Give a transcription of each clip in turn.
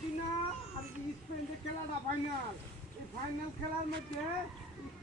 Argentina আর Spain যে খেলাটা final, এই ফাইনাল খেলার মধ্যে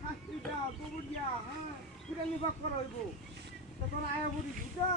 শাস্তিটা কবুরিয়া হ্যাঁ পুরানি ভাগ করা হইব। তখন আয়া বলি বুঝছো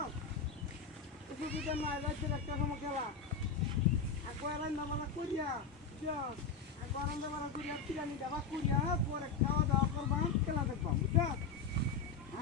অসুবিধা নাই, রাজ্যের একটা সময় খেলা একবার রান্না বান্না করিয়া বুঝছো, একবার রান্না বান্না করিয়া বিরিয়ানি ভাগ করিয়া পরে খাওয়া দাওয়া করবা, খেলা দেখবাম বুঝছো।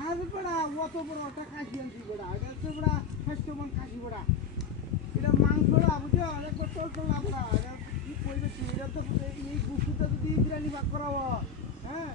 আজ বেড়া অত বড় একটা কাশি আনছি বেড়া, এটা হচ্ছে বেড়া স্বাস্থ্যবান কাশি বেড়া, এটা মাংসটা বুঝছো একবার চল চল না বেড়া, এটা কি করবে কি, এটা তো এই গুসুটা যদি বিরিয়ানি ভাগ করা হয় হ্যাঁ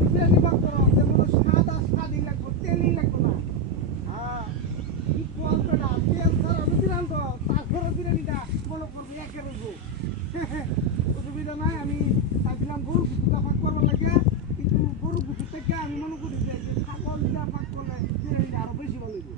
বিরিয়ানি ভাগ করা যেমন স্বাদ আর স্বাদই লাগবে, তেলই লাগবে না। হ্যাঁ কি কল বেড়া, তেল ছাড়া বিরিয়ানি তো তারপরে বিরিয়ানিটা মনে করবো একে রইব। অসুবিধা নাই, আমি চাইছিলাম গরুর গুসুটা ভাগ করবার লাগে, কিন্তু গরুর গুসুর থেকে আমি মনে করি যে ছাগল দিলা ভাগ করলে বিরিয়ানিটা আরো বেশি ভালো হইব।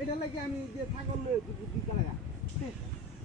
এটা লাগে আমি যে ছাগল লয়েছি বুদ্ধি চালাইয়া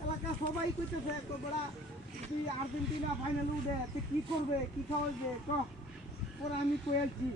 এলাকা সবাই কইতেছে তো বড়া যদি আর্জেন্টিনা ফাইনালে উঠে তো কি করবে কি খাওয়াইবে ক। পরে আমি কয়েছি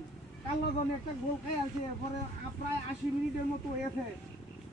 কালো জনে একটা গোল খাই আছে, পরে প্রায় 80 মিনিটের মতো হয়েছে,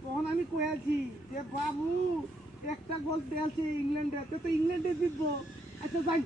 তখন আমি কয়েছি যে বাবু একটা গোল দিয়েছে ইংল্যান্ডে, তো ইংল্যান্ডে জিতবো। আচ্ছা যাই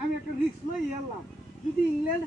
আমি একটা রিস্ক লই এলাম, যদি ইংল্যান্ড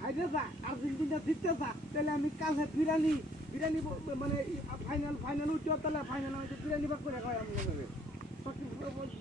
হাইরে যা আর্জেন্টিনা জিততে যা তাহলে আমি কাছে বিরিয়ানি মানে ফাইনাল উঠতে তাহলে ফাইনাল হয়তো বিরিয়ানি ভাগ করে খাওয়াই আমি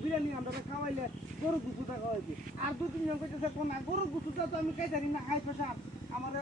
বিরিয়ানি আমরা খাওয়াইলে গরু গুছুটা খাওয়াইছি। আর 2-3 জন কইতেছে কোন গরুর গুছুটা তো আমি খাইতারি না, হাই প্রেশার আমার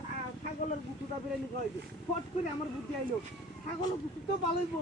ছাগলের গুছুটা বিরিয়ানি খাওয়াইছি। ফট করে আমার বুদ্ধি আইলো ছাগলের গুছু তো ভালোইব,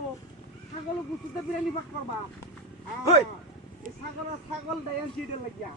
ছাগলের গুছুটা বিরিয়ানি ভাগ করবা। এই ছাগল দেয় আনছি এটা লাগিয়া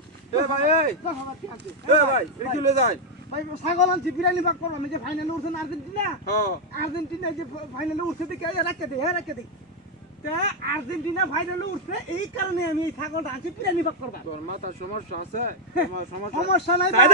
ভাই ছাগল আনছি বিরিয়ানি ভাগ করলাম, যে ফাইনালে উঠছে না আর্জেন্টিনা, আর্জেন্টিনা যে ফাইনালে উঠছে দেখে রাখতে দে আর্জেন্টিনা ফাইনালে উঠছে এই কারণে আমি এই ছাগলটা আনছি বিরিয়ানি ভাগ করবা। তোর মাথার সমস্যা আছে? সমস্যা নাই ভাই,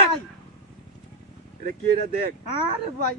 এটা কি এটা দেখ। আরে ভাই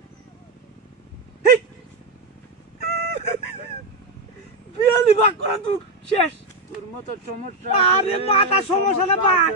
বিরিয়ানি ভাগ করা তো শেষ, তোর মাথার সমস্যা। আরে মাথা সমস্যা না ভাই,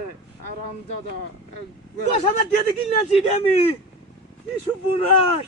আরাম দাদা 10,000 দিয়ে দেখি নিয়েছি আমি, কি সুপুরাস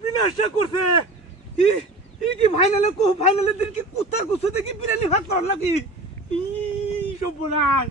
বিনাশটা করছে। কি ফাইনালের দিন কি কুত্তার গুছো দেখি বিরিয়ানি ভাগ করার লাগি, সুপুরাস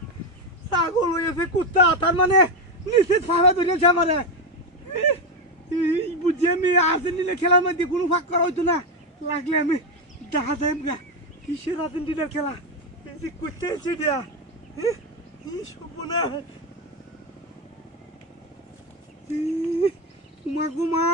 ছাগল হয়েছে কুত্তা, তার মানে নিশ্চিত ফাঁকা ধরেছে আমারে। বুঝছি আমি আর্জেন্টিনা খেলার মধ্যে কোনো ভাগ করা হইতো না, লাগলে আমি দেখা যাই গা কিসের আর্জেন্টিনার খেলা করতে এসে দিয়া ঘুমা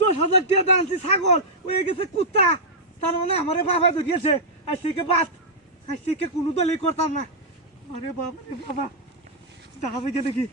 10,000 টাকা আনছি ছাগল হয়ে গেছে কুত্তা, তার মানে আমার বাবা ধরিয়েছে। আজ থেকে বাদ, আজ থেকে কোনো দলই করতাম না। আরে বাবা রে বাবা দেখা দেখি